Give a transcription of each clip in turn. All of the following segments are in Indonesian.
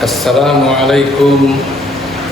Assalamualaikum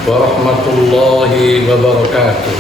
warahmatullahi wabarakatuh.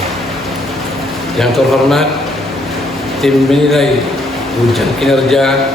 Yang terhormat, tim menilai ujian kinerja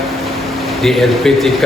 di LPTK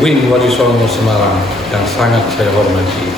UIN Walisono Semarang yang sangat saya hormati.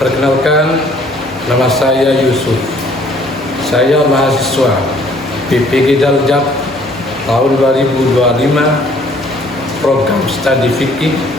Perkenalkan, nama saya Yusuf. Saya mahasiswa PPG Daljab tahun 2025, program studi fikih,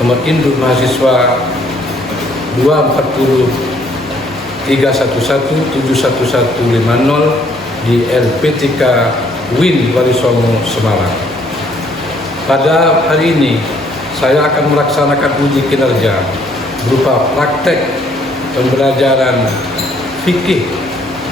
nomor induk mahasiswa 240-311-71150 di LPTK UIN Walisono Semarang. Pada hari ini saya akan melaksanakan uji kinerja berupa praktek pembelajaran fikih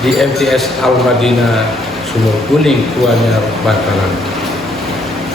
di MTS Al-Madinah Sumur Kuning, Kuanyar, Bangkalan.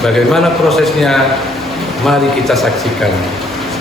Bagaimana prosesnya? Mari kita saksikan.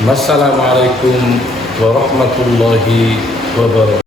Wassalamualaikum warahmatullahi wabarakatuh.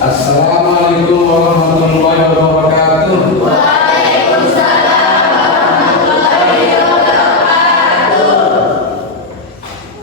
Assalamualaikum warahmatullahi wabarakatuh. Waalaikumsalam warahmatullahi wabarakatuh.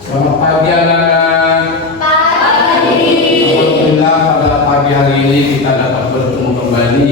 Selamat pagi anak-anak. Pagi. Alhamdulillah pada pagi hari ini kita dapat bertemu kembali.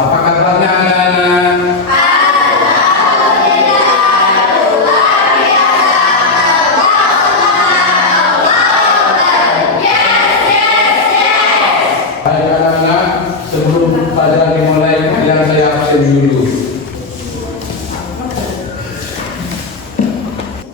Apa kabarnya anak-anak? Baik anak-anak, sebelum pelajaran dimulai, yang saya absen dulu.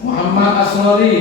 Muhammad Asnori,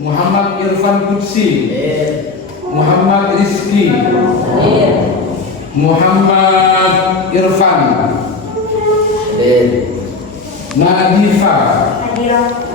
Muhammad Irfan Kutsi, Muhammad Rizki, Muhammad Irfan, Nadifa.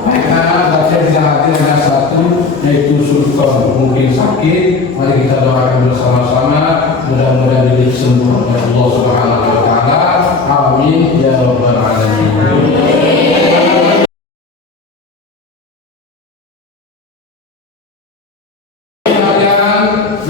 Baik anak-anak, saya bisa hadir dengan satu, yaitu Sultan, mungkin sakit. Mari kita doakan bersama-sama, mudah-mudahan diberi sembuh oleh Allah Subhanahu wa Ta'ala. Amin ya rabbal alamin.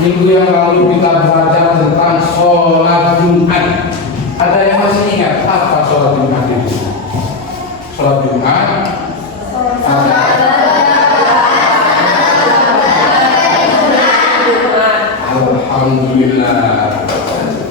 Minggu yang lalu kita belajar tentang sholat Jumat. Ada yang masih ingat apa sholat Jumat itu? Sholat Jumat. Alhamdulillah.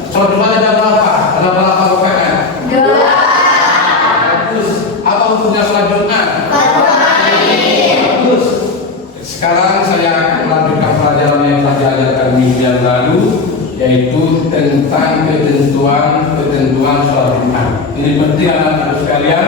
Sholat Jumat ada berapa? Ada berapa rakaat? Bagus. Apa hukumnya sholat Jumat? Bagus. Sekarang saya melanjutkan pelajaran yang telah diajarkan minggu yang lalu, yaitu tentang ketentuan sholat Jumat. Ini penting anak-anak sekalian,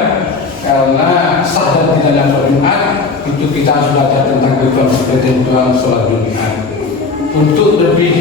karena sah dan tidaknya sholat Jumat itu kita sudah belajar tentang ketentuan sholat Jumat. Untuk lebih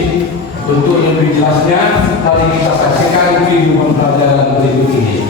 jelasnya, mari kita saksikan video pembelajaran berikut ini.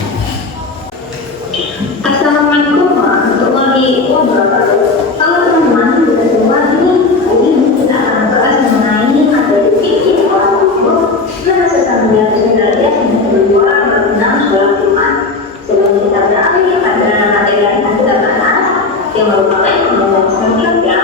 Assalamualaikum warahmatullahi wabarakatuh. Kalau teman-teman sudah semua ini kita akan bahas mengenai materi fikih sholat subuh dan sesambil sebenarnya yang kedua tentang sholat Jumat. Sebelum kita beralih pada materi yang kita bahas, yang merupakan pembahasan kerja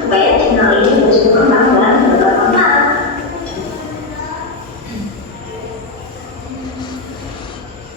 supaya channel ini terus berkembang dan bermanfaat.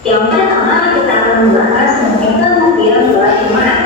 Yang pertama kita akan membahas mengenai pengertian sholat Jumat.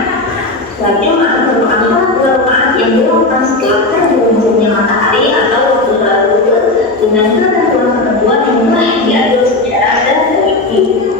Sholat Jumat merupakan rakaat yang dilakukan setelah terbenamnya matahari atau waktu zuhur dengan ketentuan yang telah diatur secara terperinci.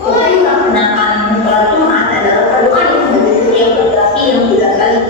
Hukum pelaksanaan sholat Jumat adalah perluan yang dari setiap generasi yang tidak kali.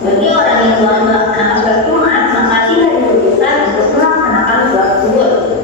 Bagi orang yang telah melaksanakan sholat Jumat, maka tidak diperlukan untuk melaksanakan sholat zuhur.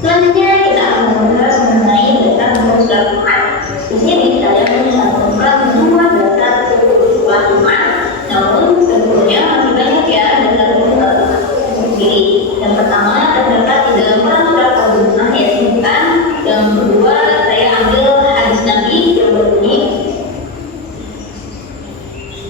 Selanjutnya kita akan membahas mengenai dasar hukum sholat Jumat. Di sini saya mencantumkan dua dasar hukum sholat Jumat. Namun sebelumnya masih banyak ya dasar hukum sholat Jumat sendiri. Yang pertama terdapat di dalam peraturan Al-Jum'ah yang disebutkan. Yang kedua saya ambil hadis Nabi yang berbunyi,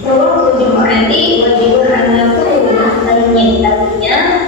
bahwa Jum'ati wajibun ala kulli muslimin artinya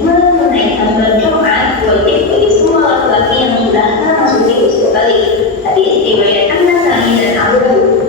menunaikan sholat Jumat wajib bagi semua laki-laki yang sudah memasuki usia balik. Hadis riwayat An-Nasa'i dan Abu Dawud.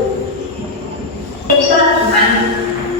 Sholat Jumat.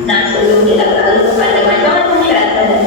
Nah, sebelum kita beralih kepada macam syarat pada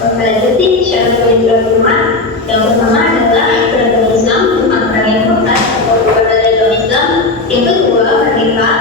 Melanjuti syarat kewajiban Jumat, yang pertama adalah beragama Islam, Jumat orang yang murtad atau keluar dari agama Islam. Yang kedua menikah.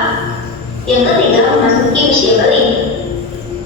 Yang ketiga memasuki usia balik.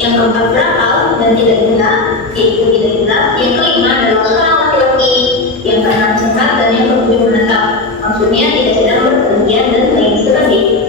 Yang keempat berakal dan tidak gila, yaitu tidak gila. Yang kelima adalah seorang laki-laki. Yang keenam sehat dan yang ketujuh menetap. Maksudnya tidak sedang berpergian dan lain sebagainya.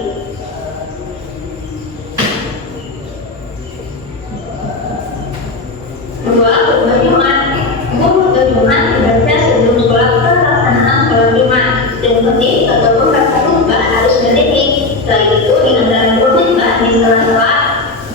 Dua, khutbah Jumat. Khutbah Jumat dibaca sebelum sholat pelaksanaan sholat Jumat. Dan khotib atau pembaca khutbah harus berdiri. Setelah itu di antara khutbah di sela-sela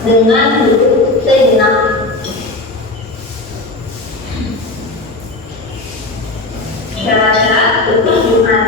dengan duduk sejenak. Syarat-syarat khutbah Jumat.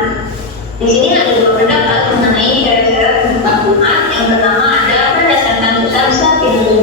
Di sini ada dua pendapat mengenai syarat-syarat khutbah Jumat. Yang pertama ada berdasarkan usaha Ibnu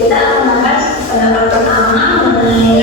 kita akan membahas pendapat pertama mengenai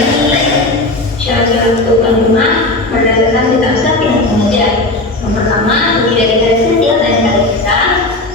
syarat-syarat khutbah Jumat berdasarkan kitab Syafi'i dan Muhammad. Yang pertama, suci dari hadis kecil dan hadis besar.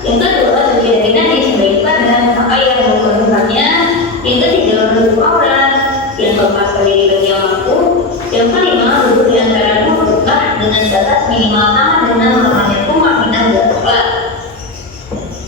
Yang kedua, suci dari najis baik badan, pakaian maupun tempatnya. Yang ketiga, menutup aurat. Yang keempat, berdiri bagi yang mampu. Yang kelima, duduk di antara dua khutbah dengan batas minimal tangan dengan melemahnya rumah minat dan sholat.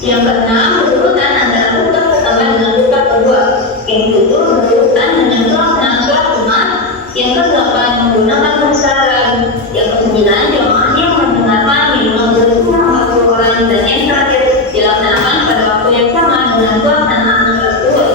Yang keenam, berurutan antara khutbah pertama dengan khutbah kedua. Yang ketujuh, berurutan dengan pelaksanaan sholat Jumat. Yang kedelapan, menggunakan persyaratan. Yang kesembilan, jemaah yang mendengarkan minimal 40 orang. Dan yang terakhir, dilaksanakan pada waktu yang sama dengan pelaksanaan sholat Zuhur.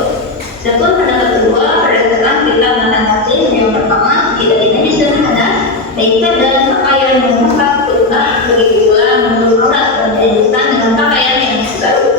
Adapun pendapat kedua berdasarkan kitab Matan Hadis. Yang pertama, tidak dinajis dengan hadas, baik badan, pakaian, mengangkat khutbah, begitu pula menutup aurat dan dijadikan dengan pakaian yang baru.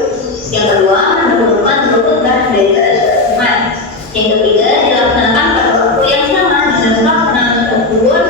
Yang kedua, memerlukan khutbah dari sholat Jumat. Yang ketiga, dilaksanakan pada waktu yang sama dengan pelaksanaan sholat Zuhur.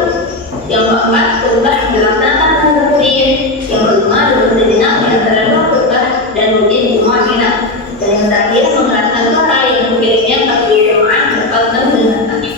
Yang keempat, khutbah dilaksanakan dengan berdiri. Yang kelima, duduk sejenak di antara dua khutbah dan rutin di rumah minat. Dan yang terakhir, mengeraskan suara yang mengirimnya takbir jemaah dapat mendengarkannya.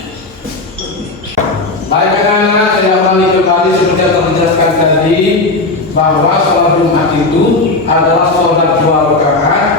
Baik anak-anak, saya ulangi kembali seperti yang telah dijelaskan tadi bahwa sholat Jumat itu adalah sholat 2 rakaat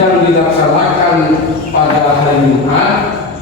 yang dilaksanakan pada hari Jumat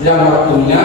yang waktunya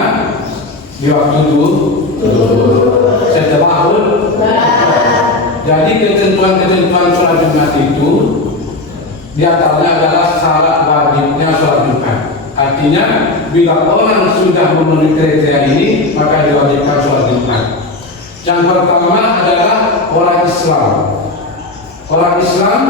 di waktu setelah Jadi ketentuan-ketentuan sholat Jumat itu diantaranya adalah syarat wajibnya sholat Jumat. Artinya bila orang sudah memenuhi kriteria ini maka diwajibkan sholat Jumat. Yang pertama adalah orang Islam. Orang Islam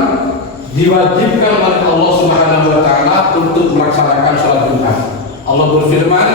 diwajibkan oleh Allah Subhanahu wa taala untuk melaksanakan sholat Jumat. Allah berfirman,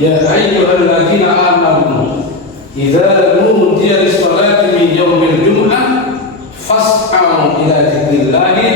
"Ya ayyuhalladzina amanu, idza nudiya lis-shalati min yaumil jum'ah fas'au ila dzikrillahi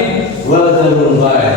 wa dzarul bai'a.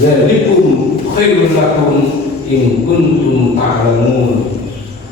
Dzalikum khairul lakum in kuntum ta'lamun."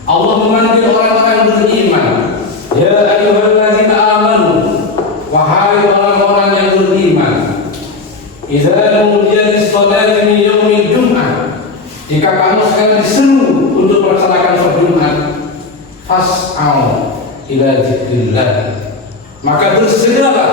Allah memanggil orang-orang beriman, "Ya ayyuhalladzina amanu," wahai orang-orang yang beriman, idza nudiya lis-shalati min yaumil jum'ah, jika kamu sekalian diseru untuk melaksanakan sholat Jumat, fas'au ila dzikrillah, maka bersegeralah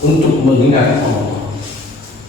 untuk mengingat Allah.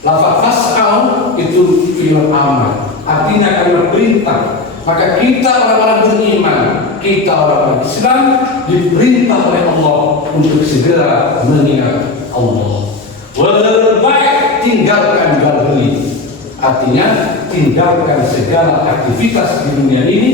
Lafaz fas'au itu fi'il amr, artinya kalimat perintah. Maka kita orang-orang beriman, kita orang Islam diperintah oleh Allah untuk segera mengingat Allah. Wal baik, tinggalkan jual beli. Artinya tinggalkan segala aktivitas di dunia ini,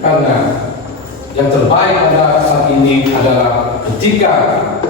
karena yang terbaik pada saat ini adalah ketika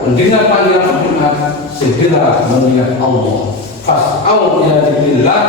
mendengar panggilan Jumat segera mengingat Allah. Fas'au ila dzikrillah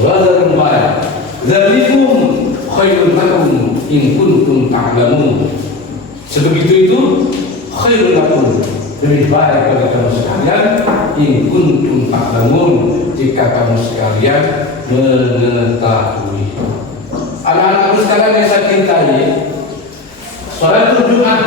wa dzarul bai'a. Dzalikum khairul lakum in kuntum ta'lamun. Sebegitu itu khairul lakum, lebih baik bagi kamu sekalian, in kuntum ta'lamun, jika kamu sekalian mengetahui. Anak-anak sekalian yang saya cintai, sholat Jumat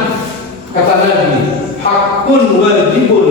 kata Nabi, hakun wajibun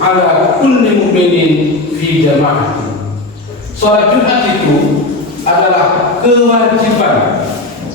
ala kulli mu'minin fi jama'ah. Sholat Jumat itu adalah kewajiban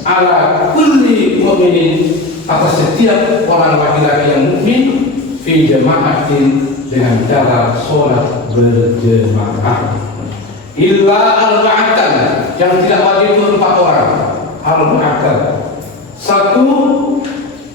ala kulli mu'minin, atas setiap orang laki-laki yang mukmin, fi jama'atin, dengan cara sholat berjamaah. illa al-ma'atan, yang tidak wajib itu 4 orang. Al-ma'atan. 1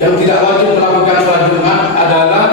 yang tidak wajib melakukan sholat Jumat adalah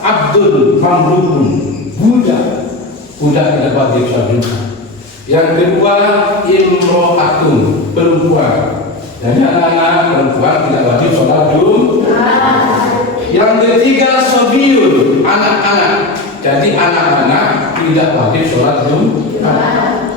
abdul mamlukun, budak tidak wajib sholat Jumat. Yang kedua imro'atun, perempuan. Jadi anak-anak perempuan tidak wajib sholat Jumat. Yang ketiga sobiyun, anak-anak. Jadi anak-anak tidak wajib sholat Jumat.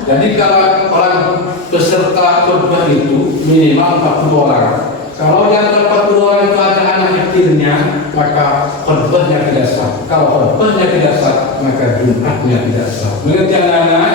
Jadi kalau orang peserta khutbah itu minimal 40 orang. Kalau yang 40 orang itu ada anak kecilnya, maka khutbahnya tidak sah. Kalau khutbahnya tidak sah, maka Jumatnya tidak sah. Mengerti anak-anak?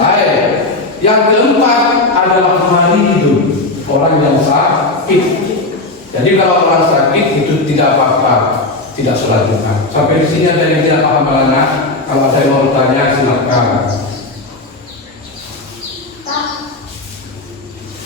Baik. Yang keempat adalah maridun, orang yang sakit. Jadi kalau orang sakit itu tidak apa-apa, tidak sholat Jumat. Sampai di sini ada yang tidak paham anak. Kalau saya mau bertanya silakan.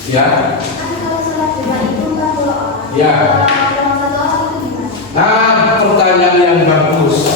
Ya. Kalau sholat Jumat itu 40 orang. Ya. Kalau 1 orang itu gimana? Nah, pertanyaan yang bagus.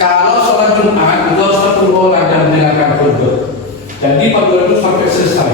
Kalau sholat Jumat itu harus 40 orang yang mendengarkan khutbah. Jadi 40 itu sampai selesai.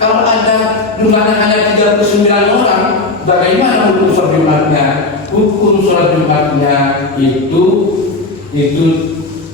Kalau ada jumlahnya hanya 39 orang, bagaimana hukum sholat Jumatnya? Hukum sholat Jumatnya itu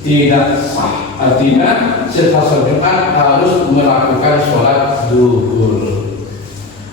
tidak sah. Artinya setelah sholat Jumat harus melakukan sholat zuhur.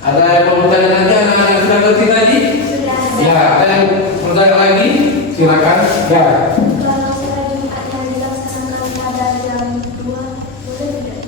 Ada yang mau bertanya lagi? Anak-anak yang sudah ngerti tadi? Sudah. Ya, ada yang bertanya lagi? Silakan. Ya. Kalau sholat Jumat yang dilaksanakan pada jam 2, boleh tidak?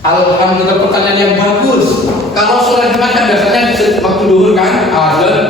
Alhamdulillah, pertanyaan yang bagus. Kalau sholat Jumat kan biasanya waktu duhur kan azan,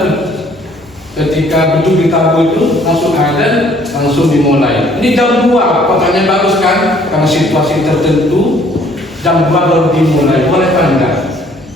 ketika betul ditabuh itu langsung azan, langsung dimulai. Ini jam 2, pertanyaan bagus kan? Karena situasi tertentu jam 2 baru dimulai. Boleh apa enggak?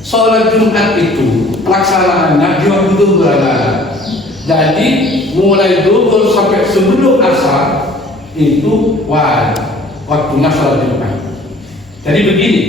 Sholat Jumat itu pelaksanaannya di waktu duhur ada. Jadi mulai duhur sampai sebelum asar itu waktunya sholat Jumat. Jadi begini,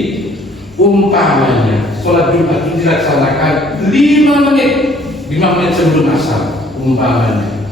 umpamanya sholat Jumat itu dilaksanakan 5 menit sebelum asar, umpamanya.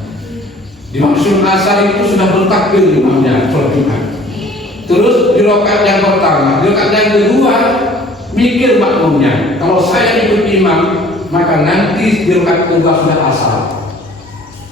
Di maksud asar itu sudah bertakbir imamnya sholat Jumat. Terus di rakaat yang pertama, di rakaat yang kedua mikir makmumnya. Kalau saya ikut imam, maka nanti di rakaat kedua sudah asar.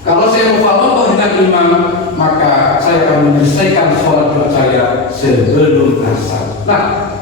Kalau saya mufawadah dengan imam, maka saya akan menyelesaikan sholat Jumat saya sebelum asar. Nah,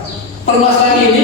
permasalahan ini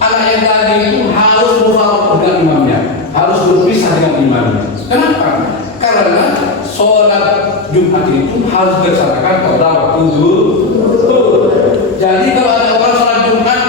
anak yang tadi itu harus mufawadah dengan imamnya, harus berpisah dengan imamnya. Kenapa? Karena sholat Jumat itu harus dilaksanakan pada waktu zuhur. Jadi kalau ada orang sholat Jumat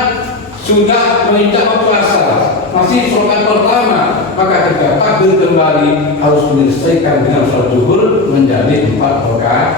sudah menginjak waktu asar, masih sholat pertama, maka ketika takbir kembali harus menyelesaikan dengan sholat zuhur menjadi 4 rakaat.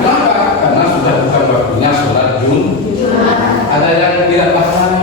Kenapa? Karena sudah bukan waktunya sholat Jumat. Ada yang tidak paham?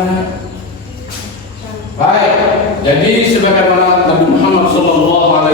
Baik. Jadi sebagaimana Nabi Muhammad SAW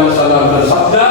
bersabda,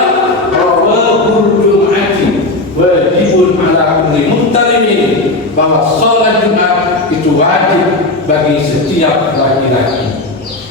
"Rawahul Jum'ati wajibun ala kulli muhtalimin," bahwa sholat Jumat itu wajib bagi setiap laki-laki.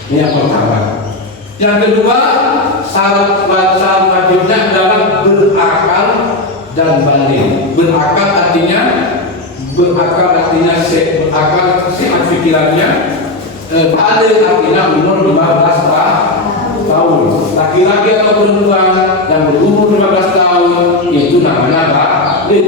Ini yang pertama. Yang kedua, syarat wajibnya adalah berakal dan balik. Berakal artinya sehat pikirannya. Balik artinya umur 15 tahun. Laki-laki atau perempuan yang berumur 15 tahun itu namanya balik.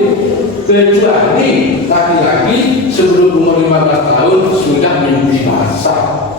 Kecuali laki-laki sebelum umur 15 tahun sudah mimpi basah,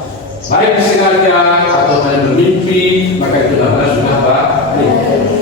baik disengaja atau hanya bermimpi, maka itu namanya sudah balik.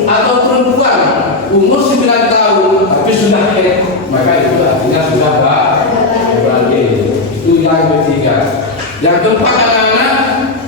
Atau perempuan umur 9 tahun tapi sudah haid, maka itu artinya sudah balik. Itu yang ketiga. Yang keempat, anak-anak,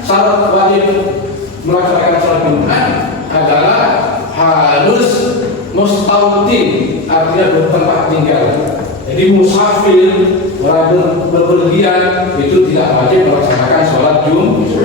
syarat wajib melaksanakan sholat Jumat adalah harus mustautin, artinya bertempat tinggal. Jadi musafir, orang berpergian itu tidak wajib melaksanakan sholat Jumat.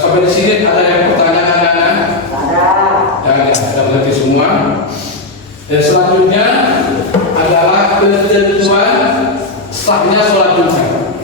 Sampai di sini ada yang bertanya anak-anak? Ada. Sudah berarti semua. Selanjutnya adalah ketentuan sahnya sholat Jumat.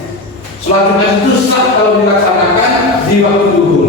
Sholat Jumat itu sah kalau dilaksanakan di waktu zuhur.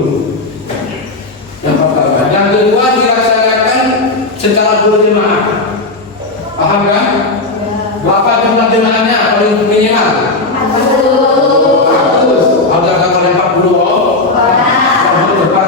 Yang pertama. Yang kedua, dilaksanakan secara berjemaah.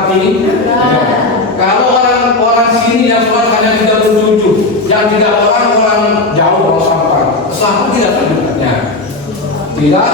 bertepati? Kalau orang sini yang sholat hanya 37, yang 3 orang jauh orang Sampang, sah tidak sebenarnya? Tidak.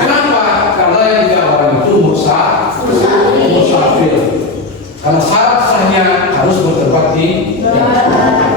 Kenapa? Karena yang 3 orang itu musafir. Karena syarat sahnya harus bertepati.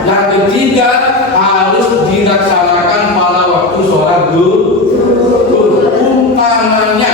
Yang ketiga harus dilaksanakan pada waktu sholat duhur. Umpamanya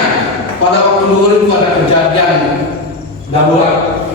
pada waktu duhur itu ada kejadian darurat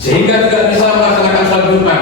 sehingga tidak bisa melaksanakan sholat Jumat.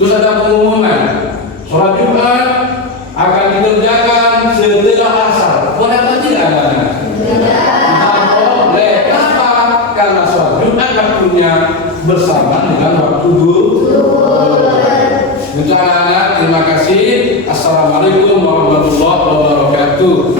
Terus ada pengumuman sholat Jumat akan dikerjakan setelah asar. Boleh atau tidak ada? Boleh. Kenapa? Karena sholat Jumat waktunya bersama dengan waktu duhur. Anak-anak, terima kasih. Assalamualaikum warahmatullahi wabarakatuh.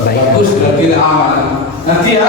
Bagus, berarti aman. Nanti ya,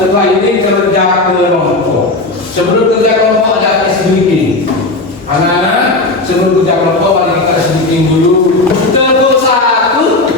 setelah ini kerja kelompok. Sebelum kerja kelompok ada SBK. Anak-anak, sebelum kerja kelompok mari kita SBK dulu. Tepuk 1,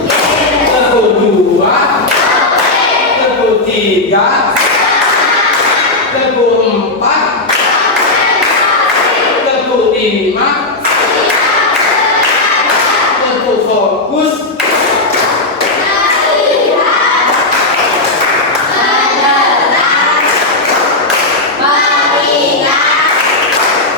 tepuk 2, tepuk 3, tepuk 4, tepuk 5, tepuk fokus.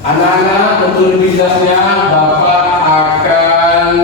Anak-anak, untuk lebih jelasnya Bapak akan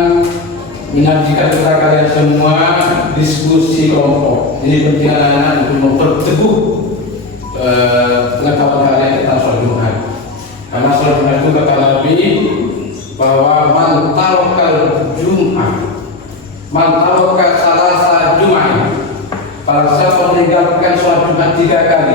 menyajikan kepada kalian semua diskusi kelompok. Ini penting anak-anak untuk memperteguh pengetahuan kalian tentang sholat Jumat. Karena sholat Jumat itu kata Nabi bahwa man tarokal Jumat, man tarokal salasa Jumat, para siapa meninggalkan sholat Jumat 3 kali,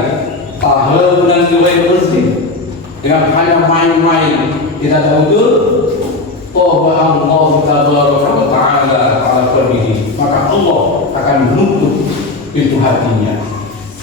tahunan diwai bersih dengan hanya main-main, tidak ada udur, Allah tabaraka wa ta'ala ala qalbihi, maka Allah akan menutup pintu hatinya.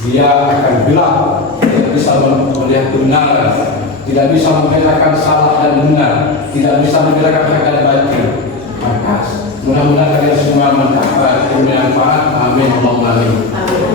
Dia akan gelap, tidak bisa melihat kebenaran, tidak bisa membedakan salah dan benar, tidak bisa membedakan hak dan batil. Maka mudah-mudahan kalian semua mendapat ilmu yang manfaat. Amin Allahumma amin.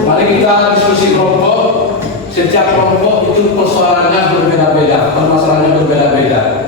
Mari kita diskusi kelompok. Setiap kelompok itu persoalannya berbeda-beda, permasalahannya berbeda-beda.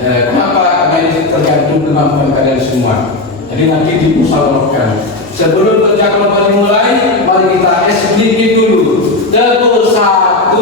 Kenapa? Karena ini tergantung kemampuan kalian semua. Jadi nanti dimusyawarahkan. Sebelum kerja kelompok dimulai, mari kita SBK dulu. Tepuk 1,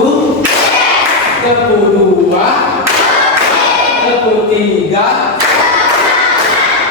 tepuk 2, tepuk 3,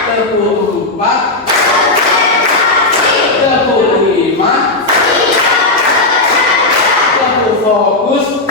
tepuk 4, tepuk 5, tepuk fokus.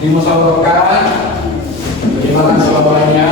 Dimusyawarahkan bagaimana jawabannya,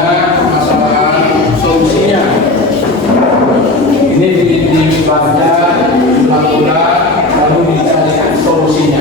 masalah solusinya. Ini dibaca ulang-ulang lalu dicarikan solusinya.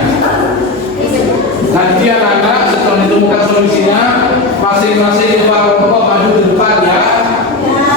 Nanti anak-anak setelah ditemukan solusinya, masing-masing kepala kelompok maju ke depan ya.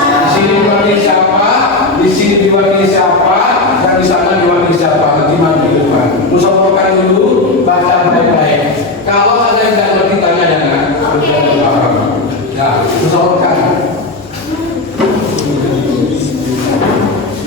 Di sini diwakili siapa, di sini diwakili siapa, dan di sana diwakili siapa. Nanti maju ke depan. Musyawarahkan dulu, baca baik-baik. Kalau ada yang tidak ngerti tanya ya nak. Ya, musyawarahkan.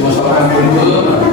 Musyawarahkan dulu.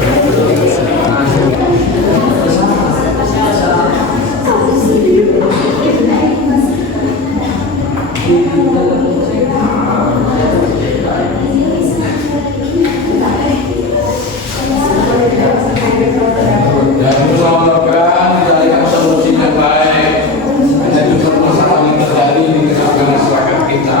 Dan musyawarahkan dicarikan solusi yang baik. Hanya itu permasalahan yang terjadi di tengah masyarakat kita.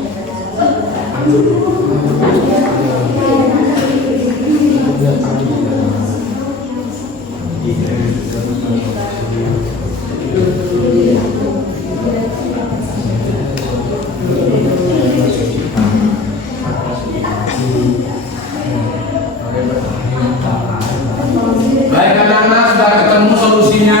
Baik anak-anak, sudah ketemu solusinya?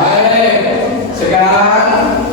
Baik, sekarang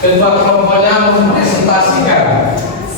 kedua kelompoknya mempresentasikan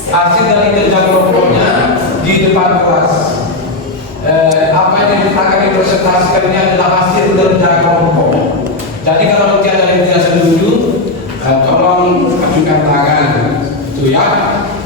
hasil dari kerja kelompoknya di depan kelas. Apa yang akan dipresentasikan ini adalah hasil kerja kelompok. Jadi kalau nanti ada yang tidak setuju, tolong ajukan tangan, itu ya.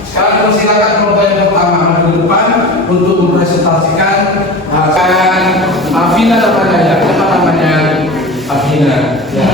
Sekarang silakan kelompok yang pertama di depan untuk mempresentasikan Afina namanya ya, apa namanya Afina? Ya,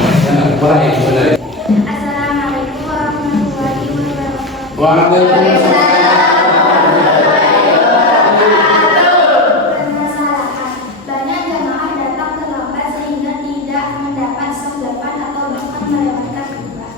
boleh. Assalamualaikum warahmatullahi wabarakatuh. Waalaikumsalam. Permasalahan, banyak jamaah datang terlambat sehingga tidak mendapat sanggapan atau bahkan melewatkan khutbah.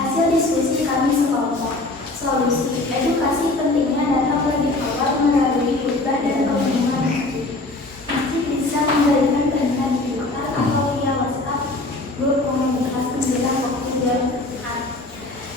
Hasil diskusi kami sekelompok. Solusi, edukasi pentingnya datang lebih awal melalui khutbah dan pengumuman masjid. Masjid bisa memberikan perintah digital atau via WhatsApp, grup komunitas menjelang waktu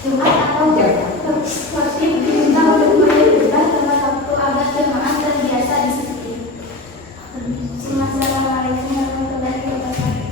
Jumat atau masjid diminta untuk menyebutkan tempat waktu agar jemaah terbiasa disiplin. Assalamualaikum warahmatullahi wabarakatuh.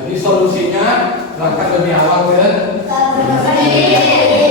Jadi solusinya langkah lebih awal kan?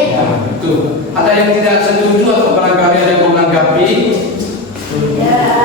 Ya, betul. Ada yang tidak setuju atau barangkali ada yang menanggapi?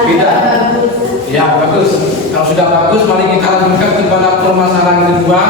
Tidak. Ya, bagus. Kalau sudah bagus, mari kita lanjutkan kepada permasalahan kedua.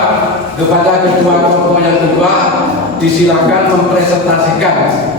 Kepada ketua kelompok yang kedua, disilakan mempresentasikan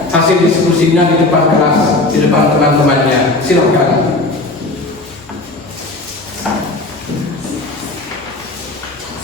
hasil diskusinya di depan kelas, di depan teman-temannya. Silakan.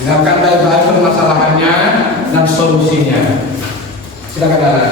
Dengarkan baik-baik permasalahannya dan solusinya. Silakan Dara.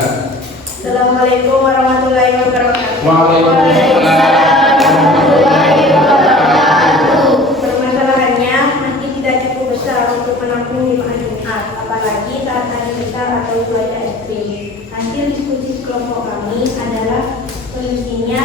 Assalamualaikum warahmatullahi wabarakatuh. Waalaikumsalam warahmatullahi wabarakatuh. Permasalahannya masih tidak cukup besar untuk menampung jemaah Jumat, apalagi saat hari besar atau cuaca ekstrim. Hasil diskusi kelompok kami adalah solusinya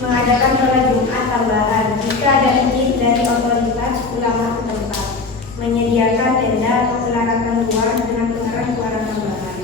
mengadakan sholat Jumat tambahan jika ada izin dari otoritas ulama setempat, menyediakan tenda atau peralatan luar dengan pengeras suara tambahan.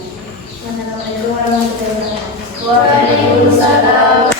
Assalamualaikum warahmatullahi wabarakatuh. Waalaikumsalam.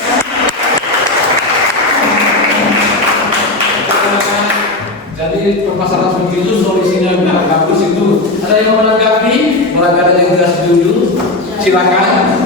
Jadi permasalahan seperti itu solusinya benar bagus itu. Ada yang menanggapi? Mulai ada yang tidak setuju? Silakan.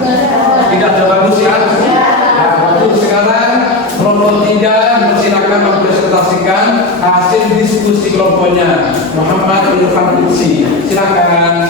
Tidak ada bagus ya? Ya, bagus. Sekarang kelompok 3 silakan mempresentasikan hasil diskusi kelompoknya. Muhammad Irfan Kutsi. Silakan.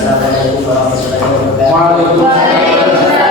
Assalamualaikum warahmatullahi wabarakatuh. Waalaikumsalam.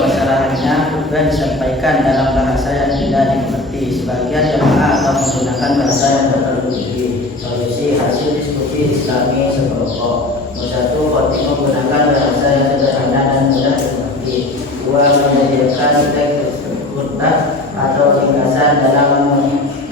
Masalahnya khutbah disampaikan dalam bahasa yang tidak dimengerti. Sebagian jemaah atau menggunakan bahasa yang terlalu tinggi. Solusi hasil diskusi Islami sekelompok. Satu, khotib menggunakan bahasa yang sederhana dan mudah dimengerti. Dua, menyediakan teks khutbah atau ringkasan dalam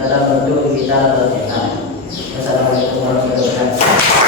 bentuk digital atau cetak. Assalamualaikum warahmatullahi wabarakatuh.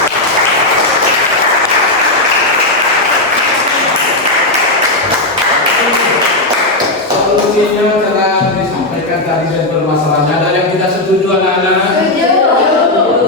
Solusinya telah disampaikan tadi dan permasalahannya. Ada yang tidak setuju anak-anak?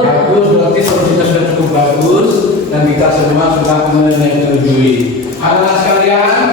Bagus, berarti solusinya sudah cukup bagus dan kita semua sudah menyetujui. Anak-anak sekalian,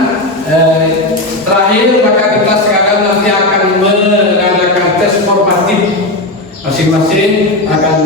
terakhir maka kita sekarang nanti akan mengadakan tes formatif. Masing-masing akan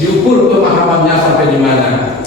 diukur pemahamannya sampai di mana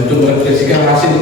untuk merefleksikan hasil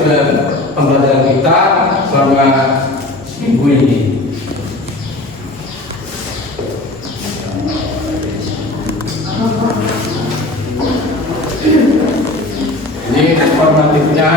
pembelajaran kita selama minggu ini. Ini tes formatifnya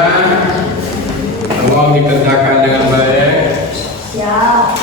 tolong dikerjakan dengan baik. Siap.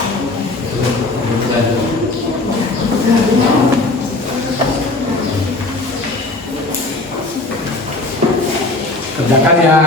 Kerjakan ya.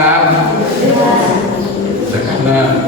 Nah,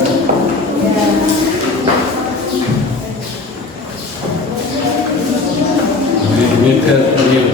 ini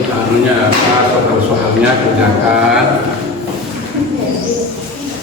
anunya apa, soalnya kerjakan.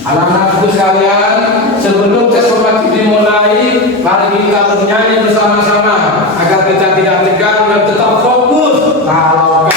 Anak-anakku sekalian, sebelum tes formatif dimulai, mari kita bernyanyi bersama-sama agar kita tidak tegang dan tetap fokus. Kalau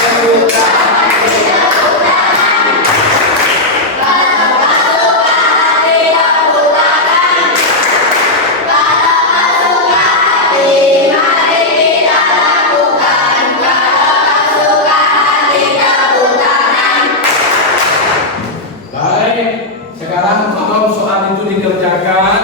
sekarang kalau soal itu dikerjakan,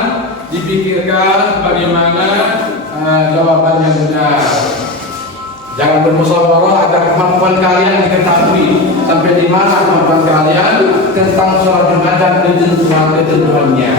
dipikirkan bagaimana jawaban yang benar. Jangan bermusyawarah agar kemampuan kalian diketahui sampai di mana kemampuan kalian tentang sholat Jumat dan ketentuannya.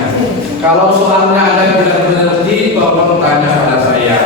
Kalau soalnya ada yang tidak mengerti, tolong tanya pada saya.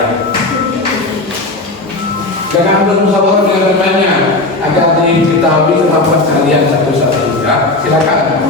Jangan bermusyawarah dengan temannya agar diketahui kemampuan kalian satu-satu. Ya, silakan.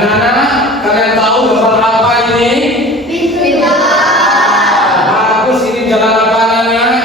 Anak-anak, kalian tahu gambar apa ini? Bagus, ini jalan apa namanya?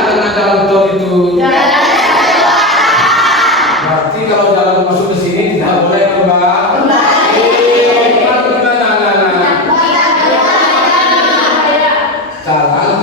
Jalan jalan tol itu. Berarti kalau jalan masuk ke sini tidak boleh kembali.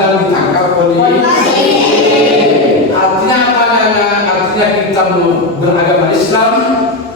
Jalan ditangkap polisi. Artinya apa nana? Artinya kita beragama Islam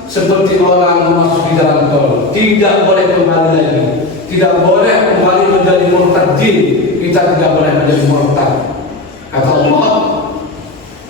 seperti orang memasuki jalan tol, tidak boleh kembali lagi, tidak boleh kembali menjadi murtadin, kita tidak boleh menjadi murtad. Kata Allah,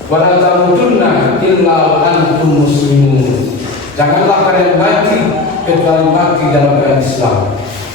wala tamutunna illa wa antum muslimun. Janganlah kalian mati kecuali mati dalam keadaan Islam.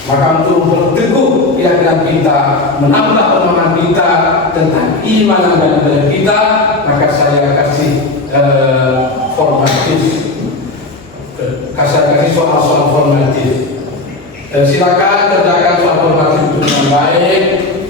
Maka untuk berteguh keyakinan kita, menambah pemahaman kita tentang iman dan ibadah kita, maka saya kasih formatif. Kasih soal-soal formatif. Silakan kerjakan soal formatif itu dengan baik.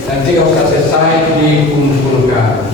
Nanti kalau sudah selesai dikumpulkan.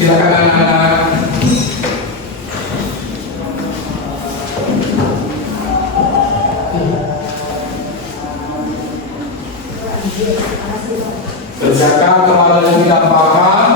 Silakan anak-anak. Kerjakan. Kalau ada yang tidak paham,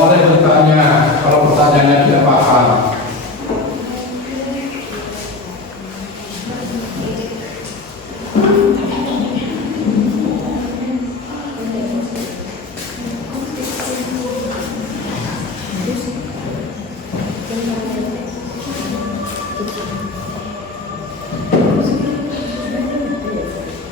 boleh bertanya. Kalau pertanyaannya tidak paham.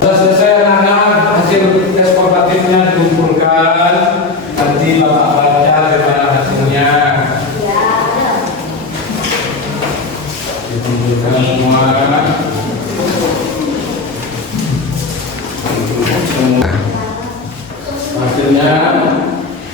Sudah selesai anak-anak, hasil tes formatifnya dikumpulkan. Nanti Bapak baca bagaimana hasilnya. Dikumpulkan semua. Hasilnya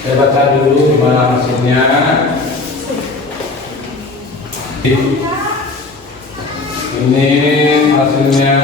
saya baca dulu gimana hasilnya. Ini hasilnya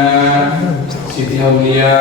Siti Aulia.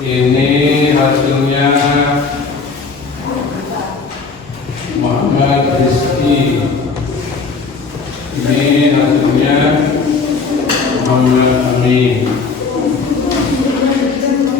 Ini hasilnya Muhammad Rizki. Ini hasilnya Muhammad Amin.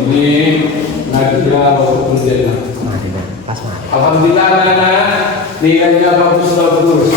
Ini Nadia Walaupun Jannah. Alhamdulillah anak-anak, nilainya bagus-bagus.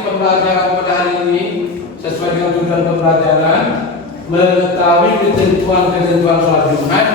Pembelajaran pada hari ini sesuai dengan tujuan pembelajaran, mengetahui ketentuan-ketentuan sholat Jumat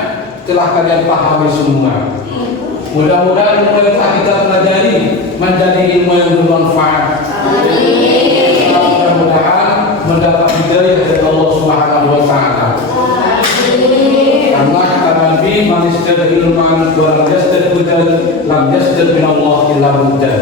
telah kalian pahami semua. Mudah-mudahan ilmu yang telah kita pelajari menjadi ilmu yang bermanfaat. Mudah-mudahan mendapat hidayah walam yazdad hudan lam yazdad minallah illa hudan.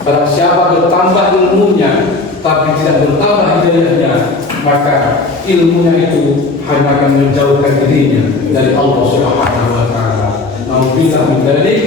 Barang siapa bertambah ilmunya tapi tidak bertambah hidayahnya, maka ilmunya itu hanya akan menjauhkan dirinya dari Allah Subhanahu wa taala. Nauzubillah min dzalik.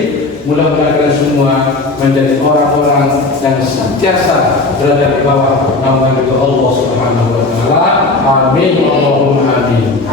Mudah-mudahan kita semua menjadi orang-orang yang senantiasa berada di bawah naungan itu Allah Subhanahu wa taala. Amin Allahumma amin.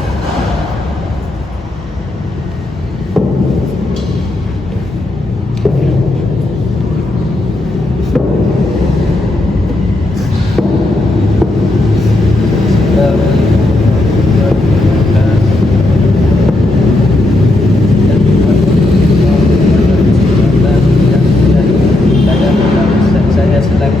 Saya selaku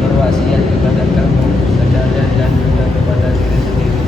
berwasiat kepada kamu sekalian dan juga kepada diri sendiri.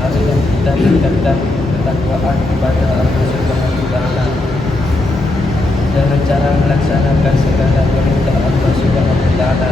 Marilah kita tingkatkan ketakwaan kepada Allah Subhanahu wa taala dengan cara melaksanakan segala perintah Allah Subhanahu wa taala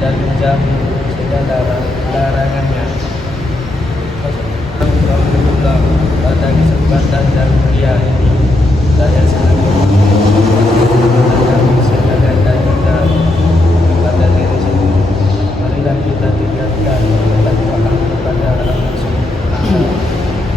dan menjauhi segala larangannya. Alhamdulillah, pada kesempatan dan mulia ini saya selaku sekalian dan juga kepada diri sendiri. Marilah kita tingkatkan ketakwaan kepada Allah Subhanahu wa taala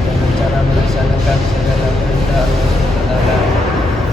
dengan cara melaksanakan segala perintah Allah Subhanahu wa taala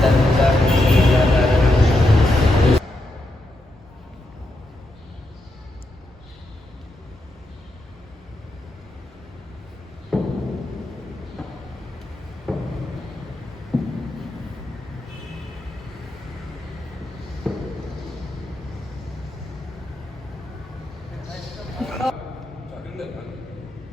dan menjauhi segala larangannya.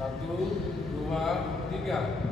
Satu, dua, tiga.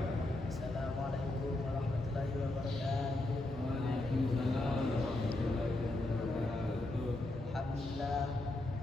Assalamualaikum warahmatullahi wabarakatuh. Waalaikumsalam warahmatullahi wabarakatuh. Alhamdulillah,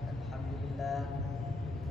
alhamdulillah,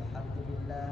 alhamdulillah,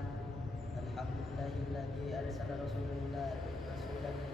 alhamdulillahilladzi arsala rasulan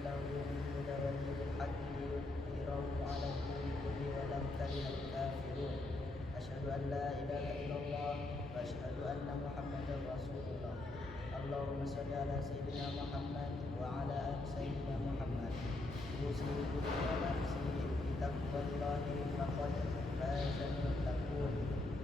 lahu huda wa dinil haqqi liyudhhirahu 'ala dini kulli wa law karihal kafirun. Asyhadu an la ilaha illallah wa asyhadu anna Muhammadar Rasulullah. Allahumma shalli ala sayyidina Muhammad wa ala ali sayyidina Muhammad. Usikum wa nafsi bi taqwallahi faqad fazal muttaqun.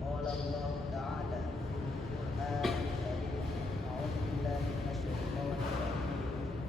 Qala Allah ta'ala fil Qur'anil Karim. A'udzu billahi minasyaitonir rajim.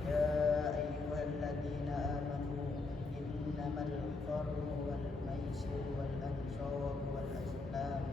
Ya ayyuhalladzina amanu innamal khamru wal maisiru wal anshabu wal azlam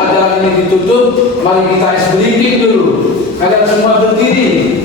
Acara ini ditutup, mari kita sedikit dulu. Kalian semua berdiri.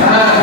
Nah,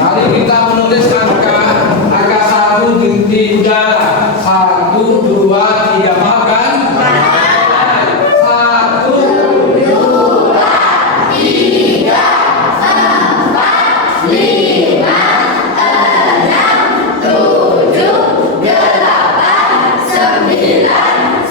mari kita menulis angka 1 di udara. 1, 2, 3, makan. 1, 2, 3, 4, 5, 6, 7, 8, 9,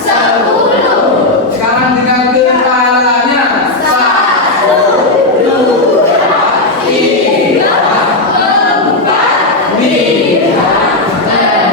10. Sekarang dengan kepalanya. 1, 2, 3, 4, 5,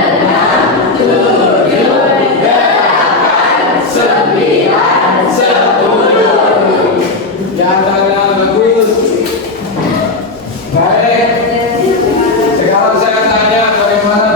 6, 7, 8, 9, 10. Jalannya bagus. Baik. Sekarang saya tanya bagaimana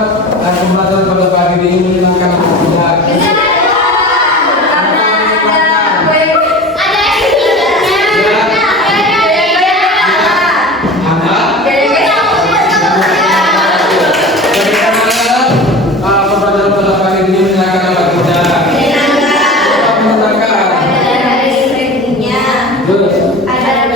pembelajaran pada pagi ini menyenangkan atau tidak?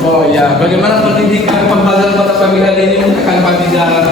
Oh ya, bagaimana pendidikan pembelajaran pada pagi hari ini akan pagi jalan?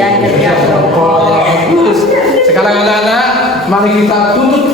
dan kerja kelompok. Sekarang anak-anak, mari kita tuntut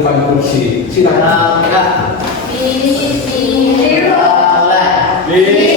depan kursi. Silakan. Bismillah. Bismillah.